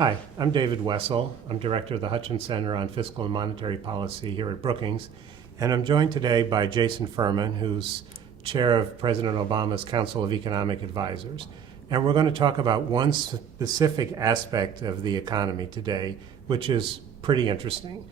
Hi, I'm David Wessel. I'm director of the Hutchins Center on Fiscal and Monetary Policy here at Brookings, and I'm joined today by Jason Furman, who's chair of President Obama's Council of Economic Advisors. And we're going to talk about one specific aspect of the economy today, which is pretty interesting.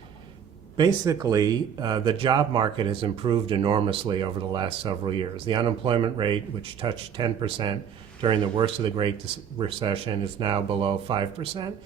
Basically, the job market has improved enormously over the last several years. The unemployment rate, which touched 10% during the worst of the Great Recession, is now below 5%.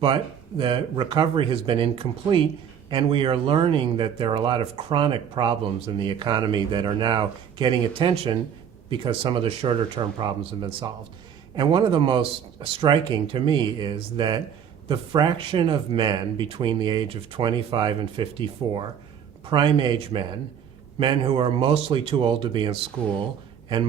But the recovery has been incomplete, and we are learning that there are a lot of chronic problems in the economy that are now getting attention because some of the shorter-term problems have been solved. And one of the most striking to me is that the fraction of men between the age of 25 and 54, prime age men, men who are mostly too old to be in school and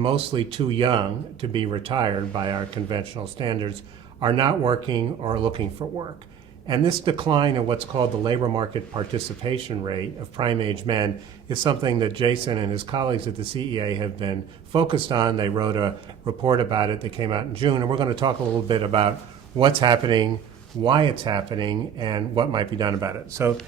mostly too young to be retired by our conventional standards, are not working or looking for work. And this decline in what's called the labor market participation rate of prime age men is something that Jason and his colleagues at the CEA have been focused on. They wrote a report about it that came out in June, and we're going to talk a little bit about what's happening, why it's happening, and what might be done about it. So,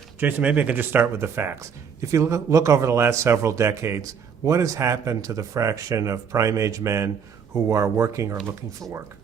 Jason, maybe I could just start with the facts. If you look over the last several decades, what has happened to the fraction of prime age men who are working or looking for work?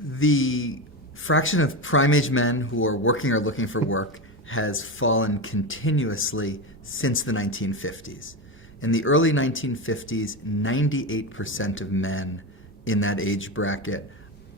The fraction of prime age men who are working or looking for work has fallen continuously since the 1950s. In the early 1950s, 98% of men in that age bracket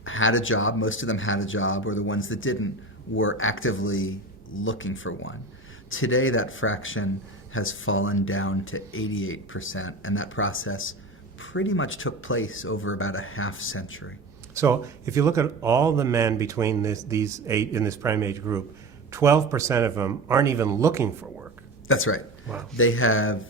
had a job. Most of them had a job, or the ones that didn't were actively looking for one. Today, that fraction has fallen down to 88%, and that process pretty much took place over about a half century. So if you look at all the men between these eight in this prime age group, 12% of them aren't even looking for work. That's right. Wow. They have,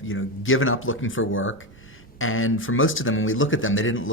given up looking for work. And for most of them, when we look at them, they didn't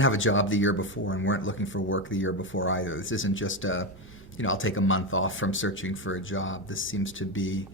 have a job the year before and weren't looking for work the year before either. This isn't just I'll take a month off from searching for a job. This seems to be,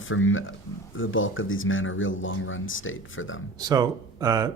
for the bulk of these men, a real long-run state for them. So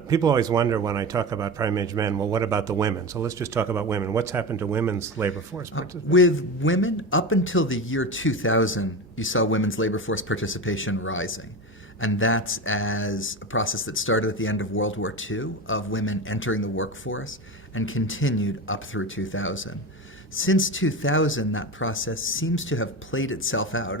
people always wonder when I talk about prime age men, well, what about the women? So let's just talk about women. What's happened to women's labor force participation? With women, up until the year 2000, you saw women's labor force participation rising. And that's as a process that started at the end of World War II of women entering the workforce and continued up through 2000. Since 2000, that process seems to have played itself out,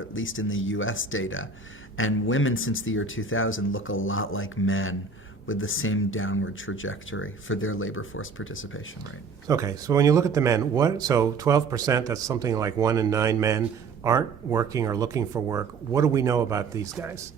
at least in the U.S. data, and women since the year 2000 look a lot like men with the same downward trajectory for their labor force participation rate. Okay, so when you look at the men, so 12%, that's something like 1 in 9 men aren't working or looking for work. What do we know about these guys?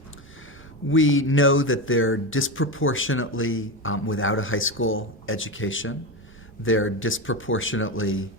We know that they're disproportionately without a high school education. They're disproportionately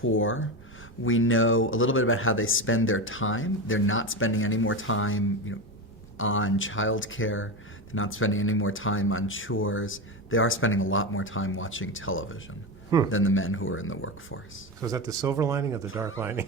poor. We know a little bit about how they spend their time. They're not spending any more time, on childcare. They're not spending any more time on chores. They are spending a lot more time watching television than the men who are in the workforce. So is that the silver lining or the dark lining?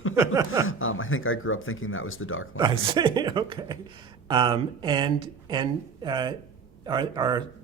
I think I grew up thinking that was the dark lining. I see. Okay. Are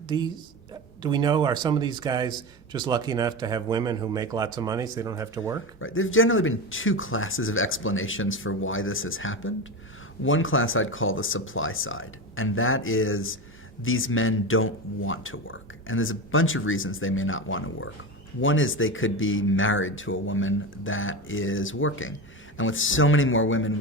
these? Do we know, are some of these guys just lucky enough to have women who make lots of money so they don't have to work? Right. There've generally been two classes of explanations for why this has happened. One class I'd call the supply side, and that is these men don't want to work. And there's a bunch of reasons they may not want to work. One is they could be married to a woman that is working. And with so many more women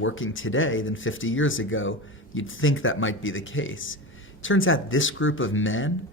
working today than 50 years ago, you'd think that might be the case. Turns out this group of men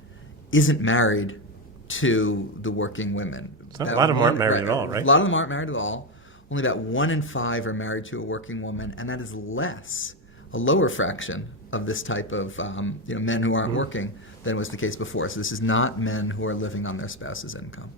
isn't married to the working women. A lot of them aren't married at all, right? A lot of them aren't married at all. Only about 1 in 5 are married to a working woman, and that is a lower fraction of this type of men who aren't working than was the case before. So this is not men who are living on their spouse's income.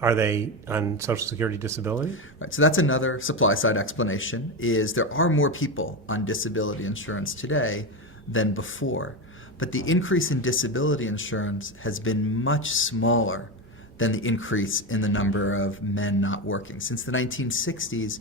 Are they on Social Security disability? Right. So that's another supply side explanation, is there are more people on disability insurance today than before. But the increase in disability insurance has been much smaller than the increase in the number of men not working. Since the 1960s,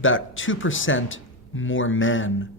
about 2% more men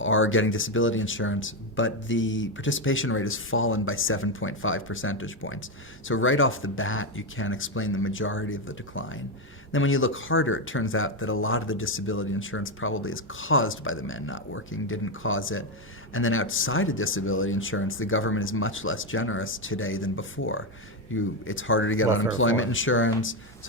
are getting disability insurance, but the participation rate has fallen by 7.5 percentage points. So right off the bat, you can't explain the majority of the decline. Then when you look harder, it turns out that a lot of the disability insurance probably is caused by the men not working, didn't cause it. And then outside of disability insurance, the government is much less generous today than before. It's harder to get Welfare unemployment reform. insurance, it's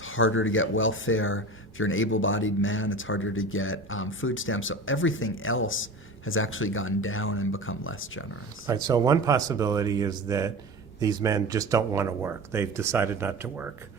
harder to get welfare. If you're an able-bodied man, it's harder to get food stamps. So everything else has actually gone down and become less generous. Right, so one possibility is that these men just don't want to work. They've decided not to work.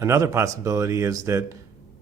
Another possibility is that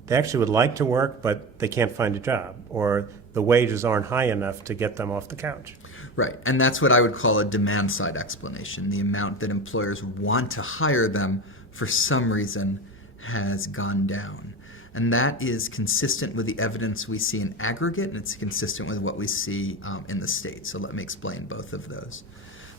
they actually would like to work, but they can't find a job, or the wages aren't high enough to get them off the couch. Right, and that's what I would call a demand-side explanation. The amount that employers want to hire them for some reason has gone down. And that is consistent with the evidence we see in aggregate, and it's consistent with what we see in the state. So let me explain both of those.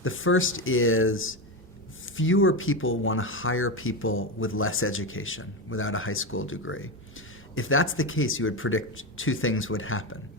The first is fewer people want to hire people with less education, without a high school degree. If that's the case, you would predict two things would happen.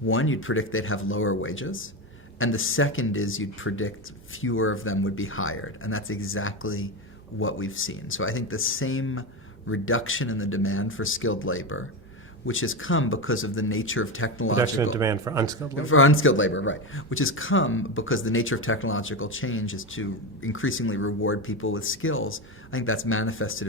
One, you'd predict they'd have lower wages. And the second is you'd predict fewer of them would be hired. And that's exactly what we've seen. So I think the same reduction in the demand for skilled labor, which has come because of the nature of technological... Reduction in demand for unskilled labor. For unskilled labor, right. Which has come because the nature of technological change is to increasingly reward people with skills. I think that's manifested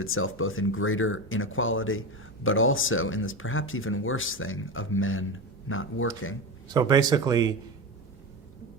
itself both in greater inequality, but also in this perhaps even worse thing of men not working. So basically,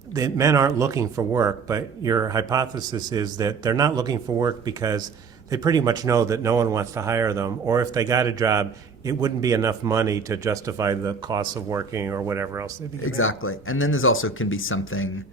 the men aren't looking for work, but your hypothesis is that they're not looking for work because they pretty much know that no one wants to hire them, or if they got a job, it wouldn't be enough money to justify the costs of working or whatever else they'd be doing. Exactly. And then there's also can be something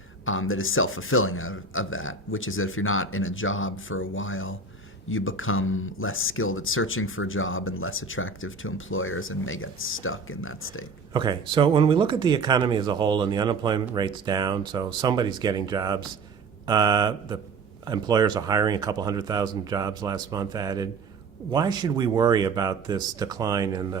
that is self-fulfilling of that, which is that if you're not in a job for a while, you become less skilled at searching for a job and less attractive to employers and may get stuck in that state. Okay, so when we look at the economy as a whole and the unemployment rate's down, so somebody's getting jobs, the employers are hiring a couple 100,000 jobs last month added. Why should we worry about this decline in the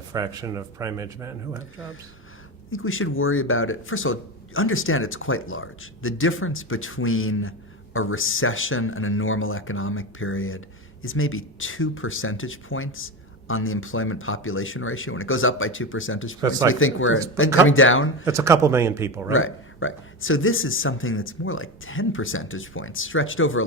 fraction of prime-age men who have jobs? I think we should worry about it. First of all, understand it's quite large. The difference between a recession and a normal economic period is maybe 2 percentage points on the employment population ratio. When it goes up by 2 percentage points, we think we're coming down. That's a couple million people, right? Right. So this is something that's more like 10 percentage points stretched over a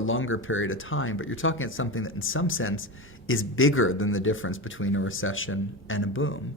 longer period of time, but you're talking about something that in some sense is bigger than the difference between a recession and a boom.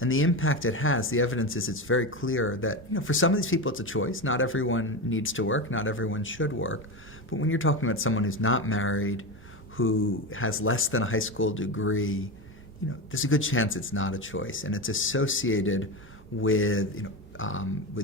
And the impact it has, the evidence is it's very clear that for some of these people it's a choice. Not everyone needs to work, not everyone should work. But when you're talking about someone who's not married, who has less than a high school degree, there's a good chance it's not a choice. And it's associated with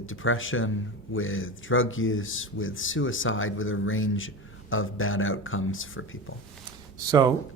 depression, with drug use, with suicide, with a range of bad outcomes for people. So,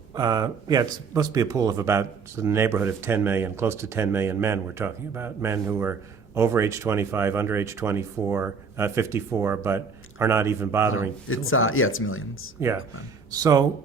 it's supposed to be a pool of about the neighborhood of 10 million, close to 10 million men we're talking about, men who are over age 25, under age 54, 54, but are not even bothering. It's millions. Yeah. So,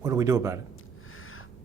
what do we do about it?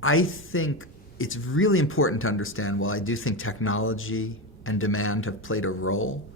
I think it's really important to understand, while I do think technology and demand have played a role,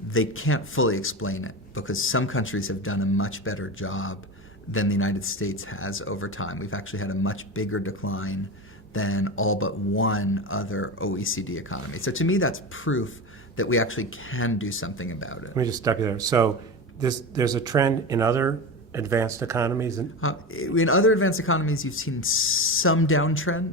they can't fully explain it because some countries have done a much better job than the United States has over time. We've actually had a much bigger decline than all but one other OECD economy. So to me, that's proof that we actually can do something about it. Let me just stop you there. So there's a trend in other advanced economies? In other advanced economies, you've seen some downtrend.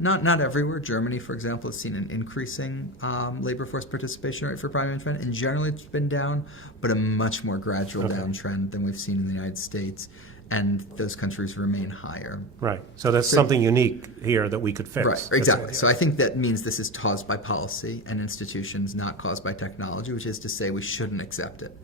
Not everywhere. Germany, for example, has seen an increasing labor force participation rate for prime-age men, and generally it's been down, but a much more gradual downtrend than we've seen in the United States. And those countries remain higher. Right. So that's something unique here that we could fix. Right, exactly. So I think that means this is caused by policy and institutions, not caused by technology, which is to say we shouldn't accept it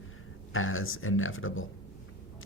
as inevitable.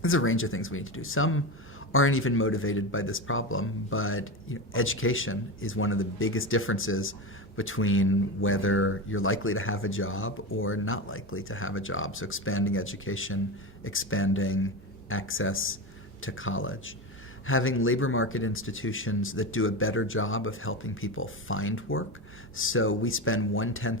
There's a range of things we need to do. Some aren't even motivated by this problem, but education is one of the biggest differences between whether you're likely to have a job or not likely to have a job. So expanding education, expanding access to college. Having labor market institutions that do a better job of helping people find work. So we spend 0.1%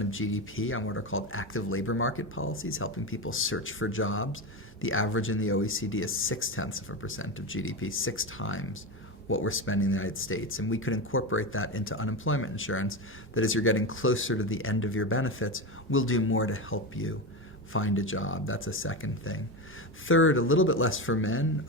of GDP on what are called active labor market policies, helping people search for jobs. The average in the OECD is 0.6% of GDP, 6 times what we're spending in the United States. And we could incorporate that into unemployment insurance, that as you're getting closer to the end of your benefits, we'll do more to help you find a job. That's a second thing. Third, a little bit less for men,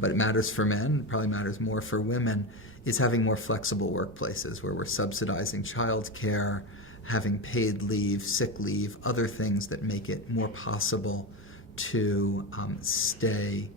but it matters for men, it probably matters more for women, is having more flexible workplaces where we're subsidizing childcare, having paid leave, sick leave, other things that make it more possible to stay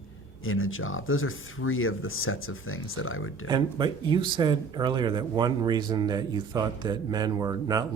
in a job. Those are three of the sets of things that I would do. But you said earlier that one reason that you thought that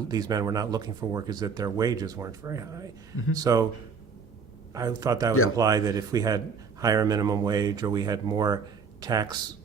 these men were not looking for work is that their wages weren't very high. Mm-hmm. So I thought that would Yeah. imply that if we had higher minimum wage or we had more tax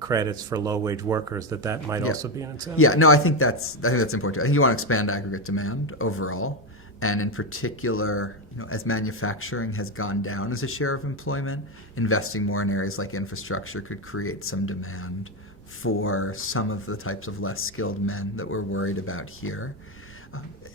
credits for low-wage workers, that might Yeah. also be an incentive. Yeah, no, I think that's important. I think you want to expand aggregate demand overall, and in particular, as manufacturing has gone down as a share of employment, investing more in areas like infrastructure could create some demand for some of the types of less skilled men that we're worried about here.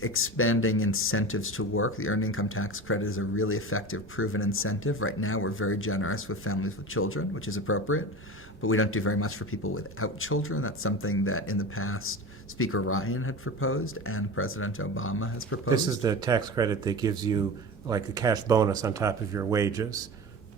Expanding incentives to work. The Earned Income Tax Credit is a really effective, proven incentive. Right now, we're very generous with families with children, which is appropriate, but we don't do very much for people without children. That's something that in the past Speaker Ryan had proposed and President Obama has proposed. This is the tax credit that gives you like a cash bonus on top of your wages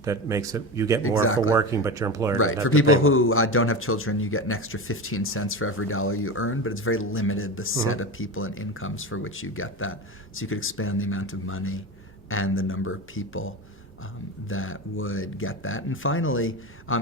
that makes it, you get more Exactly. for working, but your employer doesn't Right. have For to people pay who don't have children, you get an extra 15 cents for every dollar you earn, but it's very limited, the set of people and incomes for which you get that. So you could expand the amount of money and the number of people that would get that. And finally,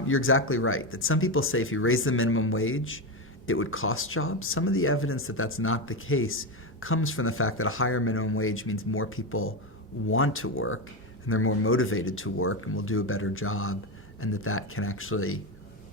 you're exactly right, that some people say if you raise the minimum wage, it would cost jobs. Some of the evidence that that's not the case comes from the fact that a higher minimum wage means more people want to work, and they're more motivated to work and will do a better job, and that can actually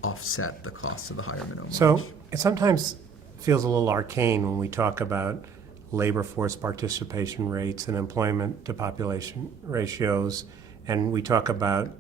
offset the cost of the higher minimum So wage. it sometimes feels a little arcane when we talk about labor force participation rates and employment to population ratios, and we talk about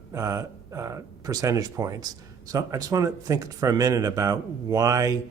percentage points. So I just want to think for a minute about why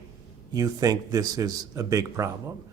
you think this is a big problem.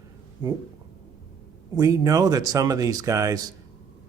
We know that some of these guys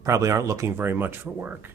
probably aren't looking very much for work.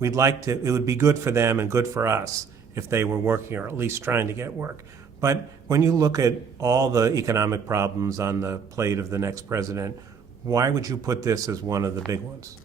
It would be good for them and good for us if they were working or at least trying to get work. But when you look at all the economic problems on the plate of the next president, why would you put this as one of the big ones?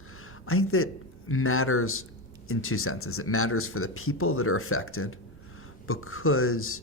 I think that matters in two senses. It matters for the people that are affected because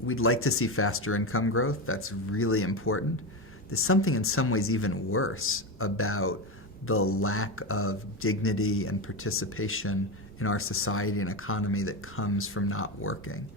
we'd like to see faster income growth. That's really important. There's something in some ways even worse about the lack of dignity and participation in our society and economy that comes from not working.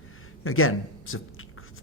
Again, it's a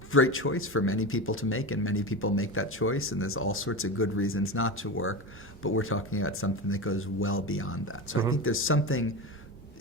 great choice for many people to make, and many people make that choice, and there's all sorts of good reasons not to work, but we're talking about something that goes well beyond that. So I think there's something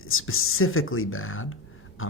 specifically bad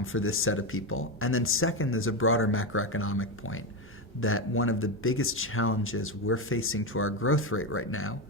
for this set of people. And then second, there's a broader macroeconomic point that one of the biggest challenges we're facing to our growth rate right now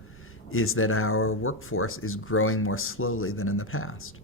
is that our workforce is growing more slowly than in the past.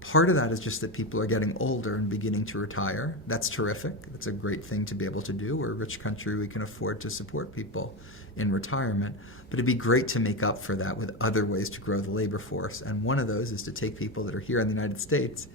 Part of that is just that people are getting older and beginning to retire. That's terrific. That's a great thing to be able to do. We're a rich country. We can afford to support people in retirement. But it'd be great to make up for that with other ways to grow the labor force. And one of those is to take people that are here in the United States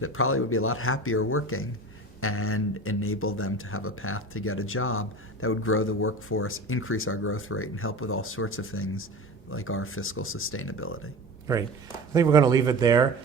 that probably would be a lot happier working and enable them to have a path to get a job that would grow the workforce, increase our growth rate, and help with all sorts of things like our fiscal sustainability. Great. I think we're going to leave it there.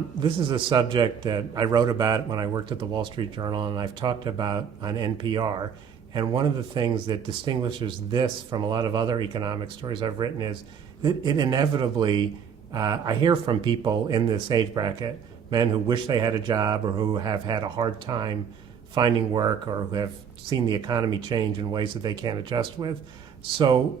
This is a subject that I wrote about when I worked at the Wall Street Journal, and I've talked about on NPR. And one of the things that distinguishes this from a lot of other economic stories I've written is that it inevitably, I hear from people in this age bracket, men who wish they had a job or who have had a hard time finding work or who have seen the economy change in ways that they can't adjust with. So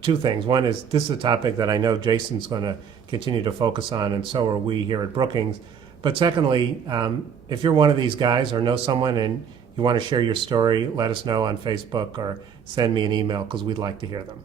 two things. One is this is a topic that I know Jason's going to continue to focus on, and so are we here at Brookings. But secondly, if you're one of these guys or know someone and you want to share your story, let us know on Facebook or send me an email because we'd like to hear them.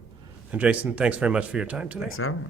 And Jason, thanks very much for your time today. Thanks for having me.